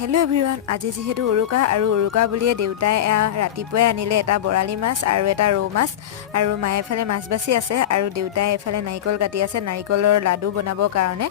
Hello' everyone, আজি যিহেতু উৰুকা আৰু উৰুকা বুলিয়ে দেউতাই ৰাতিপুৱাই আনিলে এটা বৰালি মাছ আৰু এটা ৰৌ মাছ আৰু মায়ে এফালে মাছ বাছি আছে আৰু দেউতাই এফালে নাৰিকল কাটি আছে নাৰিকলৰ লাডু বনাবৰ কাৰণে।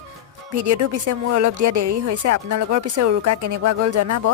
ভিডিঅ'টো পিছে মোৰ অলপ দিয়া দেৰি হৈছে। আপোনালোকৰ পিছে উৰুকা কেনেকুৱা গ'ল জনাব।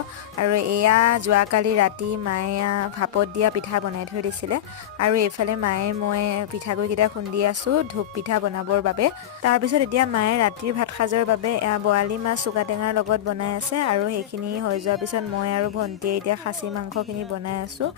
আৰু এয়া যোৱাকালি ৰাতি মায়ে ভাপত দিয়া পিঠা বনাই থৈ দিছিলে আৰু এইফালে মায়ে মই পিঠাগুড়িকেইটা খুন্দি আছোঁ ধূপ পিঠা বনাবৰ বাবে। তাৰপিছত এতিয়া মায়ে ৰাতিৰ ভাত সাজৰ বাবে বৰালি মাছ চুকা টেঙাৰ লগত বনাই আছে আৰু সেইখিনি হৈ যোৱাৰ পিছত মই আৰু ভণ্টিয়ে এতিয়া খাচী মাংসখিনি বনাই আছোঁ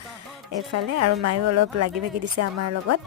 এইফালে, আৰু মায়েও অলপ লাগি ভাগি দিছে আমাৰ লগত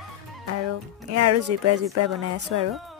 আৰু এয়া আৰু জুইপাই বনাই আছোঁ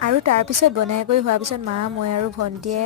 আৰু তাৰপিছত বনাই কৰি হোৱাৰ পিছত মা মই আৰু ভণ্টিয়ে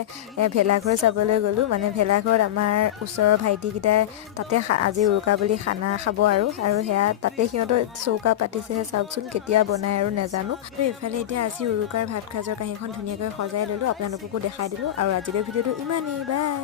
ভেলাঘৰ চাবলৈ গ'লোঁ। মানে ভেলাঘৰত আমাৰ ওচৰৰ ভাইটিকেইটাই তাতে আজি উৰুকা বুলি খানা খাব আৰু সেয়া তাতে সিহঁতৰ চৌকা পাতিছেহে, চাওকচোন কেতিয়া বনাই আৰু নাজানো। আৰু এইফালে এতিয়া আজি উৰুকাৰ ভাত সাজৰ কাঁহীখন ধুনীয়াকৈ সজাই ল'লোঁ, আপোনালোককো দেখাই দিলোঁ আৰু আজিলৈ ভিডিঅ'টো ইমানেই, বাই।